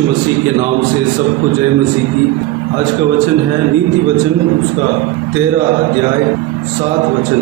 यीशु मसीह के नाम से सबको जय मसीह की। आज का वचन है नीति वचन, उसका 13 अध्याय 7 वचन।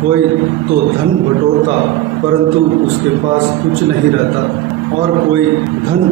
कोई तो धन बटोरता परंतु उसके पास कुछ नहीं रहता, और कोई धन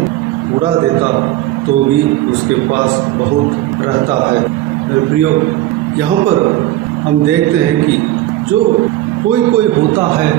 उड़ा देता तो भी उसके पास बहुत रहता है। मेरे प्रियो, यहाँ पर हम देखते हैं कि जो कोई होता है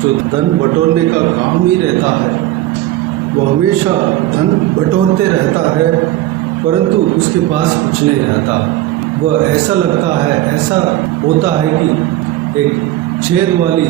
जो धन बटोरने का काम ही रहता है, वो हमेशा धन बटोरते रहता है परंतु उसके पास कुछ नहीं रहता। वह ऐसा लगता है, ऐसा होता है कि एक छेद वाली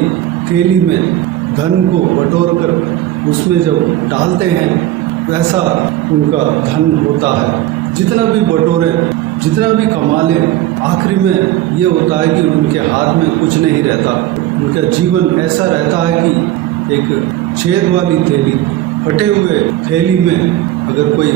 थैली में धन को बटोर कर उसमें जब डालते हैं वैसा उनका धन होता है। जितना भी बटोरे, जितना भी कमा लें, आखिरी में ये होता है कि उनके हाथ में कुछ नहीं रहता। उनका जीवन ऐसा रहता है कि एक छेद वाली थैली, फटे हुए थैली में अगर कोई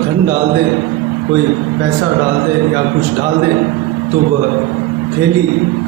धन डाल दे, कोई पैसा डाल दे या कुछ डाल दे तो वह थैली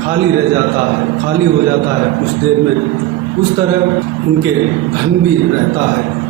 खाली रह जाता है, खाली हो जाता है कुछ देर में। उस तरह उनके धन भी रहता है।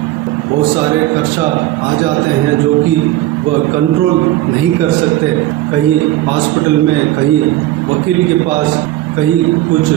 बहुत सारे खर्चा आ जाते हैं जो कि वह कंट्रोल नहीं कर सकते। कहीं हॉस्पिटल में, कहीं वकील के पास, कहीं कुछ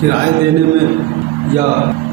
किराए देने में या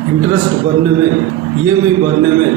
इंटरेस्ट भरने में, EMI भरने में,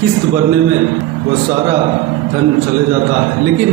किस्त भरने में वह सारा धन चले जाता है। लेकिन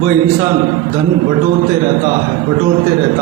वह इंसान धन बटोरते रहता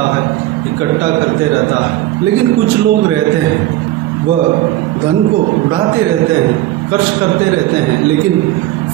है, इकट्ठा करते रहता है। लेकिन कुछ लोग रहते हैं, वह धन को उड़ाते रहते हैं, खर्च करते रहते हैं, लेकिन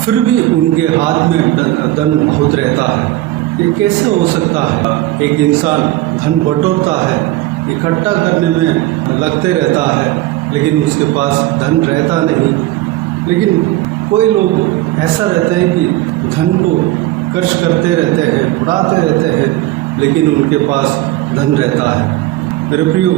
फिर भी उनके हाथ में धन बहुत रहता है। ये कैसे हो सकता है? एक इंसान धन बटोरता है, इकट्ठा करने में लगते रहता है, लेकिन उसके पास धन रहता नहीं। लेकिन कोई लोग ऐसा रहते हैं कि धन को खर्च करते रहते हैं, उड़ाते रहते हैं, लेकिन उनके पास धन रहता है। मेरे प्रियो,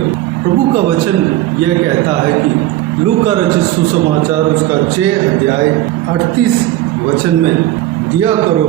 प्रभु का वचन यह कहता है कि लूका रचित सुसमाचार उसका 6 अध्याय 38 वचन में, दिया करो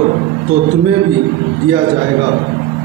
तो तुम्हें भी दिया जाएगा,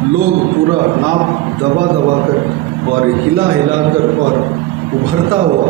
लोग पूरा नाप दबा कर और हिला कर और उभरता हुआ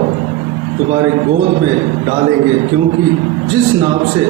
तुम्हारी गोद में डालेंगे, क्योंकि जिस नाप से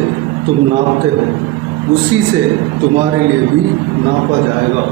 तुम नापते हो उसी से तुम्हारे लिए भी नापा जाएगा।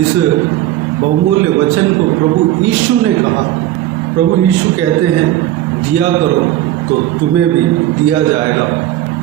इस बहुमूल्य वचन को प्रभु यीशु ने कहा। प्रभु यीशु कहते हैं, दिया करो तो तुम्हें भी दिया जाएगा।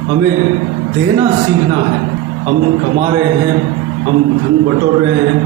हमें देना सीखना है। हम कमा रहे हैं, हम धन बटोर रहे हैं,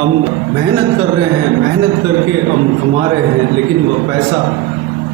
हम मेहनत कर रहे हैं, मेहनत करके हम कमा रहे हैं, लेकिन वह पैसा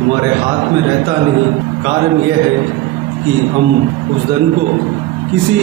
हमारे हाथ में रहता नहीं। कारण यह है कि हम उस धन को किसी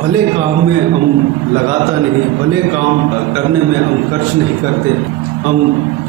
भले काम में हम लगाता नहीं, भले काम करने में हम खर्च नहीं करते। हम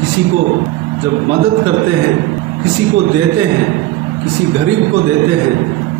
किसी को जब मदद करते हैं, किसी को देते हैं, किसी गरीब को देते हैं,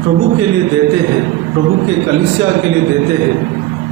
प्रभु के लिए देते हैं, प्रभु के कलीसिया के लिए देते हैं,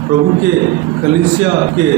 प्रभु के कलीसिया के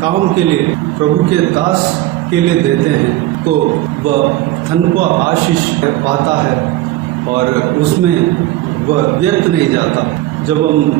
काम के लिए, प्रभु के दास के लिए देते हैं, तो वह धन को आशीष पाता है और उसमें वह व्यर्थ नहीं जाता। जब हम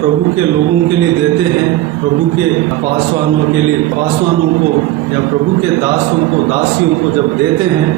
प्रभु के लोगों के लिए देते हैं, प्रभु के पासवानों के लिए, पासवानों को या प्रभु के दासों को, दासियों को जब देते हैं,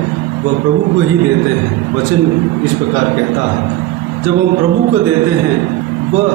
वह प्रभु को ही देते हैं। वचन इस प्रकार कहता है, जब हम प्रभु को देते हैं, वह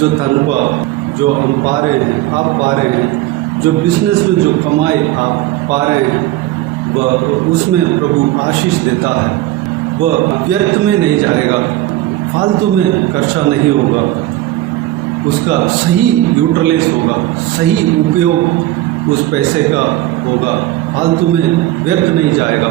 जो तनख्वाह जो हम पा रहे हैं, आप पा रहे हैं, जो बिजनेस में जो कमाई आप पा रहे हैं, वह उसमें प्रभु आशीष देता है। वह व्यर्थ में नहीं जाएगा, फालतू में खर्चा नहीं होगा, उसका सही यूटिलाइज होगा, सही उपयोग उस पैसे का होगा, फालतू में व्यर्थ नहीं जाएगा।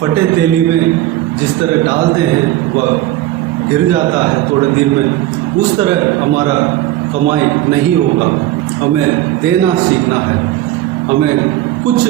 फटे तेली में जिस तरह डालते हैं वह गिर जाता है थोड़े दिन में, उस तरह हमारा कमाई नहीं होगा। हमें देना सीखना है। हमें कुछ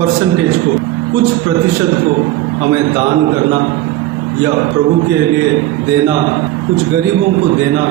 परसेंटेज को, कुछ प्रतिशत को हमें दान करना या प्रभु के लिए देना, कुछ गरीबों को देना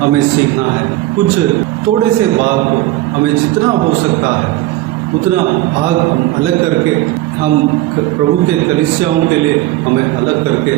हमें सीखना है। कुछ थोड़े से भाग को हमें जितना हो सकता है उतना भाग हम अलग करके, हम प्रभु के कलीसियाओं के लिए हमें अलग करके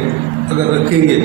अगर रखेंगे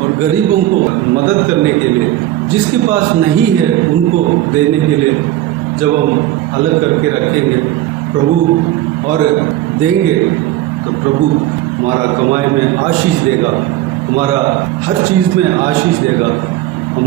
और गरीबों को मदद करने के लिए, जिसके पास नहीं है उनको देने के लिए जब हम अलग करके रखेंगे प्रभु और देंगे, तो प्रभु हमारा कमाई में आशीष देगा। हमारा हर चीज़ में आशीष देगा। हम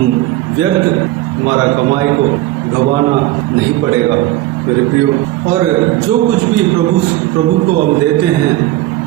व्यर्थ हमारा कमाई को गंवाना नहीं पड़ेगा मेरे प्रियो। और जो कुछ भी प्रभु को हम देते हैं,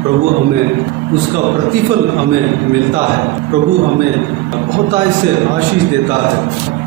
प्रभु हमें उसका प्रतिफल हमें मिलता है। प्रभु हमें बहुतायत से आशीष देता है।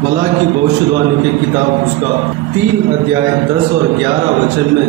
मलाकी भविष्यवाणी की किताब उसका 3 अध्याय 10 और 11 वचन में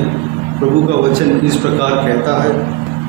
प्रभु का वचन इस प्रकार कहता है,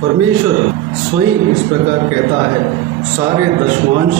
परमेश्वर स्वयं इस प्रकार कहता है, सारे दशमांश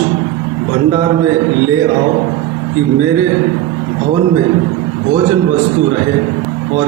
भंडार में ले आओ कि मेरे भवन में भोजन वस्तु रहे। और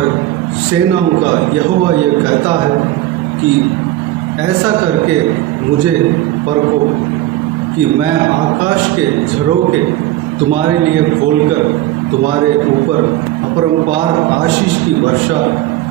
सेनाओं का यहोवा ये कहता है कि ऐसा करके मुझे परखो कि मैं आकाश के झरोखे तुम्हारे लिए खोलकर तुम्हारे ऊपर अपरंपार आशीष की वर्षा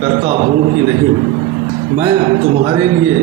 करता हूँ कि नहीं। मैं तुम्हारे लिए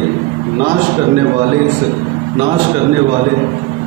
नाश करने वाले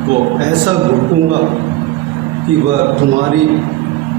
को ऐसा घुटूंगा कि वह तुम्हारी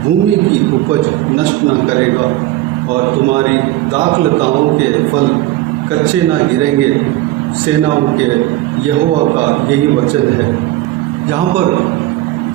भूमि की उपज नष्ट न करेगा और तुम्हारी दाखलताओं के फल कच्चे न गिरेंगे। सेनाओं के यहोवा का यही वचन है। यहाँ पर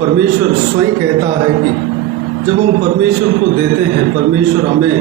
परमेश्वर स्वयं कहता है कि जब हम परमेश्वर को देते हैं, परमेश्वर हमें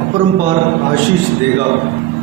अपरंपार आशीष देगा,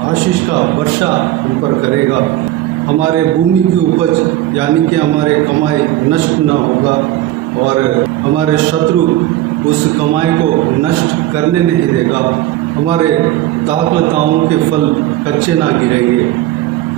आशीष का वर्षा हम पर करेगा। हमारे भूमि की उपज यानी कि हमारे कमाई नष्ट न होगा और हमारे शत्रु उस कमाई को नष्ट करने नहीं देगा। हमारे दाखलताओं के फल कच्चे ना गिरेंगे,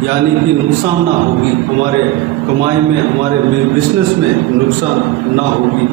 यानी कि नुकसान ना होगी। हमारे कमाई में, हमारे बिजनेस में नुकसान ना होगी,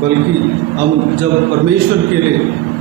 बल्कि हम जब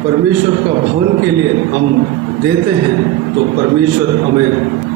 परमेश्वर का भवन के लिए हम देते हैं तो परमेश्वर हमें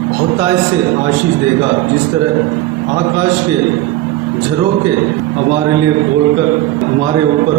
बहुतायत से आशीष देगा। जिस तरह आकाश के झरोखे हमारे लिए खोलकर हमारे ऊपर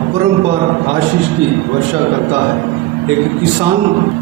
अपरंपार आशीष की वर्षा करता है। एक किसान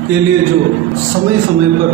के लिए जो समय समय पर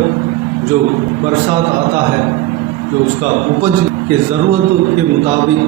जो बरसात आता है, जो उसका उपज के ज़रूरतों के मुताबिक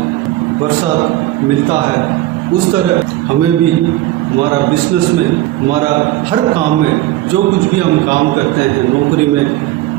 बरसात मिलता है, उस तरह हमें भी हमारा बिजनेस में, हमारा हर काम में, जो कुछ भी हम काम करते हैं, नौकरी में,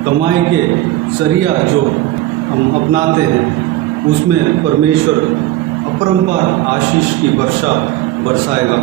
कमाई के जरिया जो हम अपनाते हैं, उसमें परमेश्वर अपरंपार आशीष की वर्षा बरसाएगा।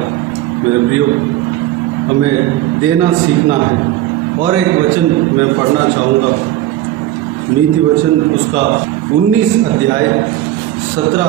मेरे प्रियो, हमें देना सीखना है। और एक वचन मैं पढ़ना चाहूँगा, नीति वचन उसका 19 अध्याय 17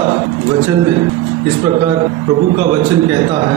वचन में इस प्रकार प्रभु का वचन कहता है,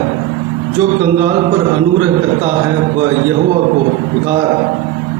जो कंगाल पर अनुग्रह करता है वह यहोवा को उधार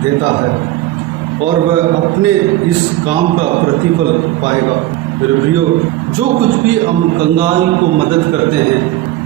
देता है और वह अपने इस काम का प्रतिफल पाएगा। मेरे प्रियो, जो कुछ भी हम कंगाल को मदद करते हैं,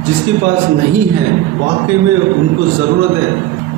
जिसके पास नहीं है, वाकई में उनको ज़रूरत है,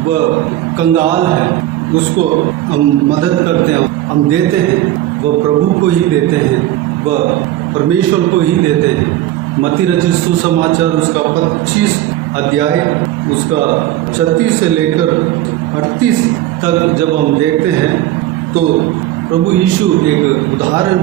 वह कंगाल है, उसको हम मदद करते हैं, हम देते हैं, वह प्रभु को ही देते हैं, वह परमेश्वर को ही देते हैं। मत्ती रचित सुसमाचार उसका 25 अध्याय उसका 36 से लेकर 38 तक जब हम देखते हैं तो प्रभु यीशु एक उदाहरण,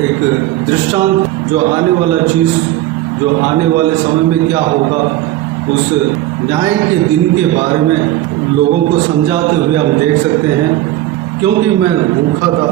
एक दृष्टांत, जो आने वाला चीज़, जो आने वाले समय में क्या होगा, उस न्याय के दिन के बारे में लोगों को समझाते हुए हम देख सकते हैं। क्योंकि मैं भूखा था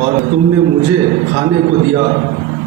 और तुमने मुझे खाने को दिया,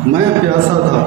मैं प्यासा था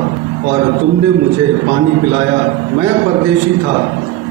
और तुमने मुझे पानी पिलाया, मैं परदेशी था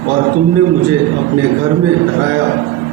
और तुमने मुझे अपने घर में ठहराया,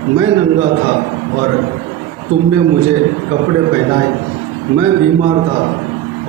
मैं नंगा था और तुमने मुझे कपड़े पहनाए, मैं बीमार था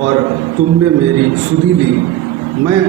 और तुमने मेरी सुधि ली, मैं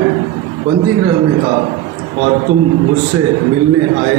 बंदीगृह में था और तुम मुझसे मिलने आए।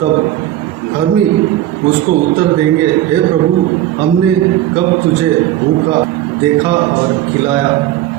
तब धर्मी उसको उत्तर देंगे, हे प्रभु, हमने कब तुझे भूखा देखा और खिलाया,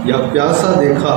या प्यासा देखा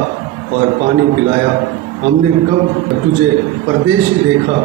और पानी पिलाया? हमने कब तुझे परदेशी देखा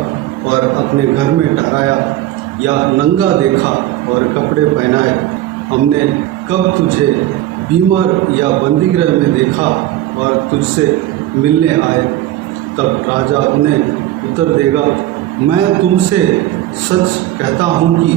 और अपने घर में ठहराया, या नंगा देखा और कपड़े पहनाए? हमने कब तुझे बीमार या बंदीगृह में देखा और तुझसे मिलने आए? तब राजा उन्हें उत्तर देगा, मैं तुमसे सच कहता हूँ कि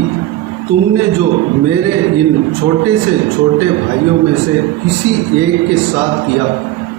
तुमने जो मेरे इन छोटे से छोटे भाइयों में से किसी एक के साथ किया,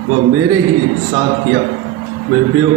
वह मेरे ही साथ किया। मेरे प्रियो,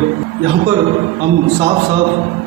यहाँ पर हम साफ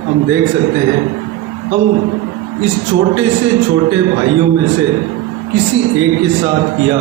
हम देख सकते हैं, हम इस छोटे से छोटे भाइयों में से किसी एक के साथ किया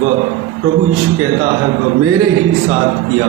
वह प्रभु यीशु कहता है वह मेरे ही साथ किया।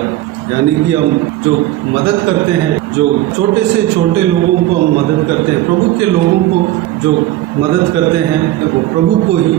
यानी कि हम जो मदद करते हैं, जो छोटे से छोटे लोगों को हम मदद करते हैं, प्रभु के लोगों को जो मदद करते हैं वो प्रभु को ही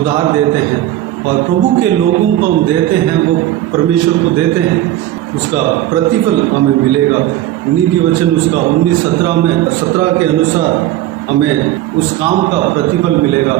उधार देते हैं, और प्रभु के लोगों को हम देते हैं वो परमेश्वर को देते हैं, उसका प्रतिफल हमें मिलेगा। नीति वचन उसका 19:17 के अनुसार हमें उस काम का प्रतिफल मिलेगा।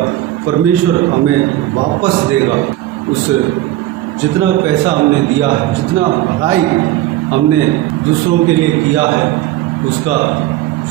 परमेश्वर हमें वापस देगा उस जितना पैसा हमने दिया है, जितना भलाई हमने दूसरों के लिए किया है, उसका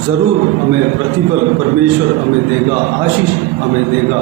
ज़रूर हमें प्रतिफल परमेश्वर हमें देगा, आशीष हमें देगा,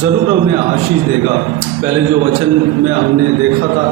ज़रूर हमें आशीष देगा। पहले जो वचन में हमने देखा था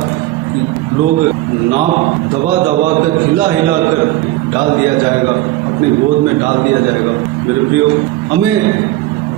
कि लोग नाव दबा दबा कर हिला हिला कर डाल दिया जाएगा, अपनी गोद में डाल दिया जाएगा। मेरे प्रियो, हमें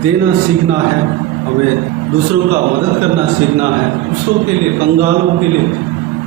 देना सीखना है, हमें दूसरों का मदद करना सीखना है, दूसरों के लिए, कंगालों के लिए,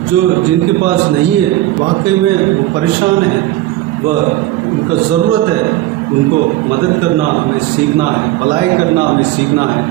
जो जिनके पास नहीं है, वाकई में वो परेशान है, वह उनका ज़रूरत है, उनको मदद करना हमें सीखना है, भलाई करना हमें सीखना है,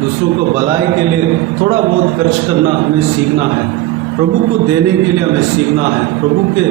दूसरों को भलाई के लिए थोड़ा बहुत खर्च करना हमें सीखना है, प्रभु को देने के लिए हमें सीखना है, प्रभु के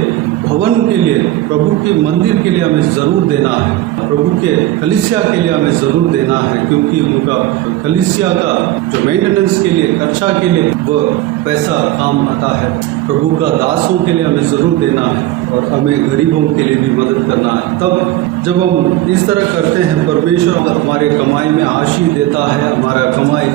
भवन के लिए, प्रभु के मंदिर के लिए हमें ज़रूर देना है, प्रभु के कलीसिया के लिए हमें ज़रूर देना है, क्योंकि उनका कलीसिया का जो मेंटेनेंस के लिए, खर्चा के लिए वो पैसा काम आता है। प्रभु का दासों के लिए हमें ज़रूर देना है, और हमें गरीबों के लिए भी मदद करना है। तब जब हम इस तरह करते हैं, परमेश्वर हमारे कमाई में आशीष देता है, हमारा कमाई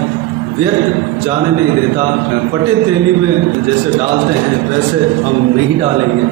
व्यर्थ जाने नहीं देता। फटे तेली में जैसे डालते हैं वैसे हम नहीं डालेंगे,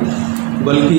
बल्कि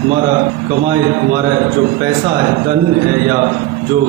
हमारा कमाई, हमारा जो पैसा है, धन है या जो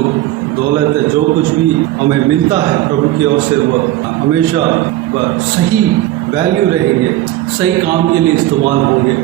दौलत है, जो कुछ भी हमें मिलता है प्रभु की ओर से, वह हमेशा वह सही वैल्यू रहेंगे, सही काम के लिए इस्तेमाल होंगे,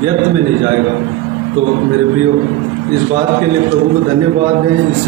व्यर्थ में नहीं जाएगा। तो मेरे प्रियो, इस बात के लिए प्रभु को धन्यवाद दें। इस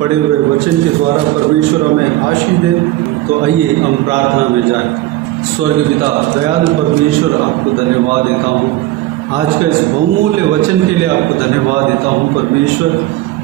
पढ़े हुए वचन के द्वारा परमेश्वर हमें आशीष दे। तो आइए हम प्रार्थना में जाएं। स्वर्ग पिता, दयालु परमेश्वर, आपको धन्यवाद देता हूँ आज का इस बहुमूल्य वचन के लिए, आपको धन्यवाद देता हूँ परमेश्वर।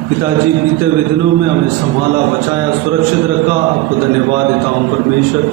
पिताजी, बीते हुए दिनों में हमें संभाला, बचाया, सुरक्षित रखा, आपको धन्यवाद देता हूँ परमेश्वर।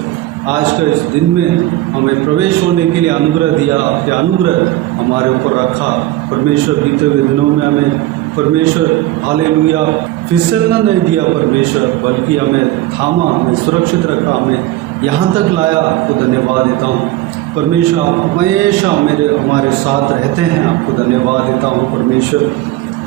आज का इस दिन में हमें प्रवेश होने के लिए अनुग्रह दिया, आपके अनुग्रह हमारे ऊपर रखा परमेश्वर। बीते हुए दिनों में हमें परमेश्वर हालेलुया फिसलना नहीं दिया परमेश्वर, बल्कि हमें थामा, हमें सुरक्षित रखा, हमें यहाँ तक लाया, आपको धन्यवाद देता हूँ परमेश्वर। आप हमेशा हमारे साथ रहते हैं, आपको धन्यवाद देता हूँ परमेश्वर।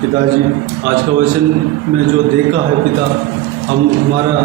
पिताजी, आज का वचन में जो देखा है पिता, हमारा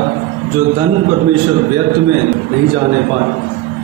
जो धन परमेश्वर व्यर्थ में नहीं जाने पाए।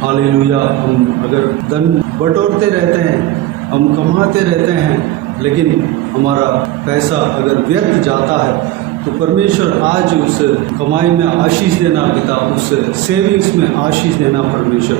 हालेलुया, हम अगर धन बटोरते रहते हैं, हम कमाते रहते हैं, लेकिन हमारा पैसा अगर व्यर्थ जाता है, तो परमेश्वर आज उस कमाई में आशीष देना पिता, उस सेविंग्स में आशीष देना परमेश्वर,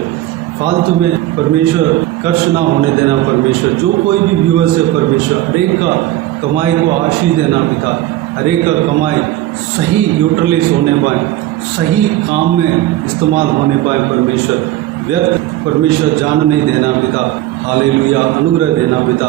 फालतू में परमेश्वर खर्च ना होने देना परमेश्वर। जो कोई भी व्यूअर्स है परमेश्वर, हर एक का कमाई को आशीष देना पिता, हर एक का कमाई सही यूटिलाइज होने पाए, सही काम में इस्तेमाल होने पाए परमेश्वर, व्यर्थ परमेश्वर जान नहीं देना पिता। हालेलुया, अनुग्रह देना पिता।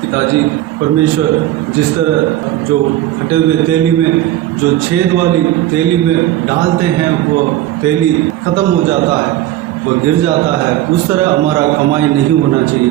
पिताजी परमेश्वर, जिस तरह जो फटे हुए तेली में, जो छेद वाली तेली में डालते हैं, वो तेली ख़त्म हो जाता है, वह गिर जाता है, उस तरह हमारा कमाई नहीं होना चाहिए,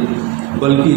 बल्कि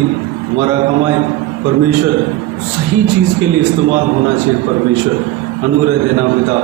हमारा कमाई परमेश्वर सही चीज़ के लिए इस्तेमाल होना चाहिए परमेश्वर। अनुग्रह देना पिता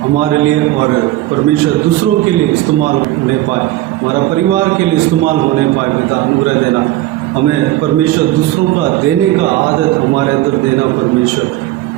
हमारे लिए, और परमेश्वर दूसरों के लिए इस्तेमाल होने पाए, हमारा परिवार के लिए इस्तेमाल होने पाए पिता। अनुग्रह देना हमें परमेश्वर, दूसरों का देने का आदत हमारे अंदर देना परमेश्वर।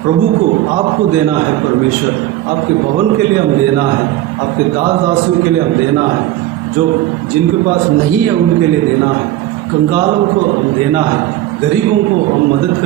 प्रभु को, आपको देना है परमेश्वर, आपके भवन के लिए हम देना है, आपके दास दासियों के लिए हम देना है, जो जिनके पास नहीं है उनके लिए देना है, कंगालों को हम देना है, गरीबों को हम मदद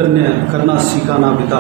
करना सिखाना पिता।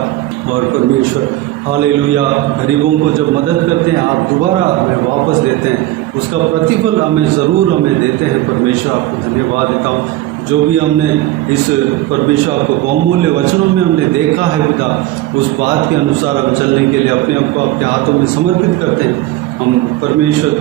और परमेश्वर हालेलुया, गरीबों को जब मदद करते हैं, आप दोबारा हमें वापस देते हैं, उसका प्रतिफल हमें ज़रूर हमें देते हैं परमेश्वर। आपको धन्यवाद देता हूँ। जो भी हमने इस परमेश्वर आपको बहुमूल्य वचनों में हमने देखा है पिता, उस बात के अनुसार हम चलने के लिए अपने आप को आपके हाथों में समर्पित करते हैं। हम परमेश्वर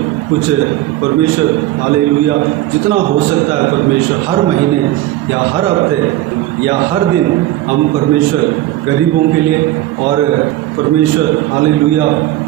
हालेलुया जितना हो सकता है परमेश्वर हर महीने या हर हफ्ते या हर दिन हम परमेश्वर गरीबों के लिए और परमेश्वर हालेलुया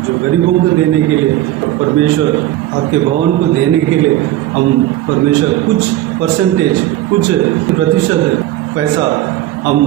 जो गरीबों को देने के लिए परमेश्वर आपके भवन को देने के लिए हम परमेश्वर कुछ परसेंटेज कुछ प्रतिशत पैसा हम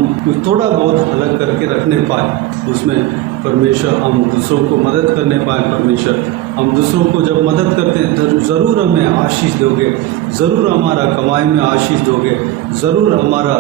थोड़ा बहुत अलग करके रखने पाए, उसमें परमेश्वर हम दूसरों को मदद करने पाए। परमेश्वर हम दूसरों को जब मदद करते हैं तो ज़रूर हमें आशीष दोगे, ज़रूर हमारा कमाई में आशीष दोगे, ज़रूर हमारा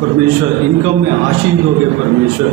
परमेश्वर इनकम में आशीष दोगे। परमेश्वर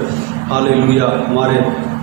हालेलुया हमारे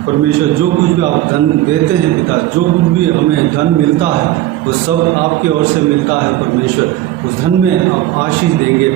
परमेश्वर जो कुछ भी आप धन देते हैं पिता, जो कुछ भी हमें धन मिलता है वो सब आपकी ओर से मिलता है। परमेश्वर उस धन में आप आशीष देंगे।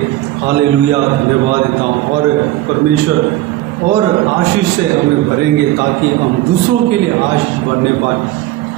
हालेलुया धन्यवाद देता हूँ और परमेश्वर और आशीष से हमें भरेंगे ताकि हम दूसरों के लिए आशीष बनने पाए।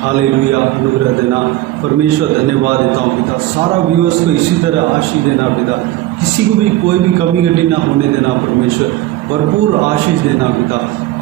हालेलुया अनुग्रह देना परमेश्वर धन्यवाद देता हूँ पिता। सारा व्यूअर्स को इसी तरह आशीष देना पिता, किसी को भी कोई भी कमी घटी ना होने देना परमेश्वर, भरपूर आशीष देना पिता।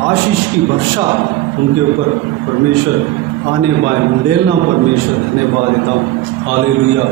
आशीष की वर्षा उनके ऊपर परमेश्वर आने पाए, उंडेलना परमेश्वर धन्यवाद देता हूँ। हालेलुया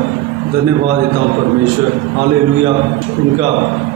धन्यवाद देता हूँ परमेश्वर। हालेलुया उनका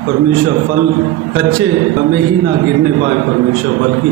परमेश्वर फल कच्चे में ही ना गिरने पाए परमेश्वर, बल्कि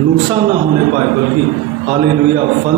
नुकसान ना होने पाए, बल्कि हालेलुया फल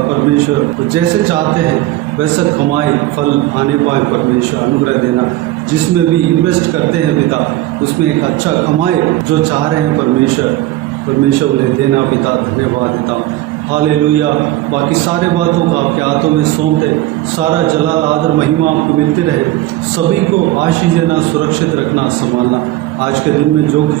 परमेश्वर जैसे चाहते हैं वैसा कमाई फल आने पाए परमेश्वर अनुग्रह देना। जिसमें भी इन्वेस्ट करते हैं पिता उसमें एक अच्छा कमाए जो चाह रहे हैं परमेश्वर उन्हें देना पिता धन्यवाद देता हूँ। हालेलुया बाकी सारे बातों को आपके हाथों में सौंप दे, सारा जलाल आदर महिमा आपको मिलते रहे, सभी को आशीष देना, सुरक्षित रखना, संभालना। आज के दिन में जो कुछ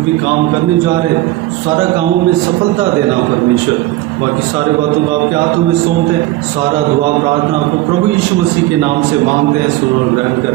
भी काम करने जा रहे हैं सारा कामों में सफलता देना परमेश्वर। बाकी सारे बातों को आपके हाथों में सौंपते हैं, सारा दुआ प्रार्थना को प्रभु यीशु मसीह के नाम से मांगते हैं, सुन और ग्रहण कर।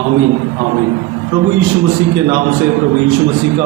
आमीन आमीन। प्रभु यीशु मसीह के नाम से प्रभु यीशु मसीह का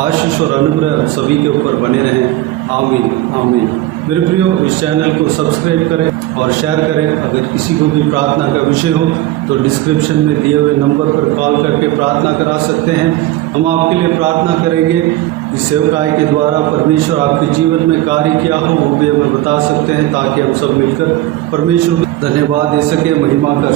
आशीष और अनुग्रह सभी के ऊपर बने रहें। आमीन आमीन। मेरे प्रियो इस चैनल को सब्सक्राइब करें और शेयर करें। अगर किसी को भी प्रार्थना का विषय हो तो डिस्क्रिप्शन में दिए हुए नंबर पर कॉल करके प्रार्थना करा सकते हैं, हम आपके लिए प्रार्थना करेंगे। इस सेवकाई के द्वारा परमेश्वर आपके जीवन में कार्य किया हो वो भी हमें बता सकते हैं ताकि हम सब मिलकर परमेश्वर को धन्यवाद दे सके, महिमा कर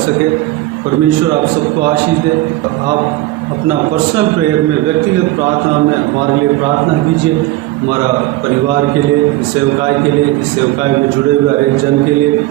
सके। परमेश्वर आप सबको आशीष दे। आप अपना पर्सनल प्रेयर में व्यक्तिगत प्रार्थना में हमारे लिए प्रार्थना कीजिए, हमारा परिवार के लिए, इस सेवकाई के लिए, इस सेवकाई में जुड़े हुए हर एक जन के लिए,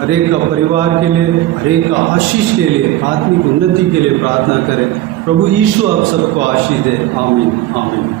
हर एक का परिवार के लिए, हर एक का आशीष के लिए, आत्मिक उन्नति के लिए प्रार्थना करें। प्रभु यीशु आप सबको आशीष दे। आमीन आमीन।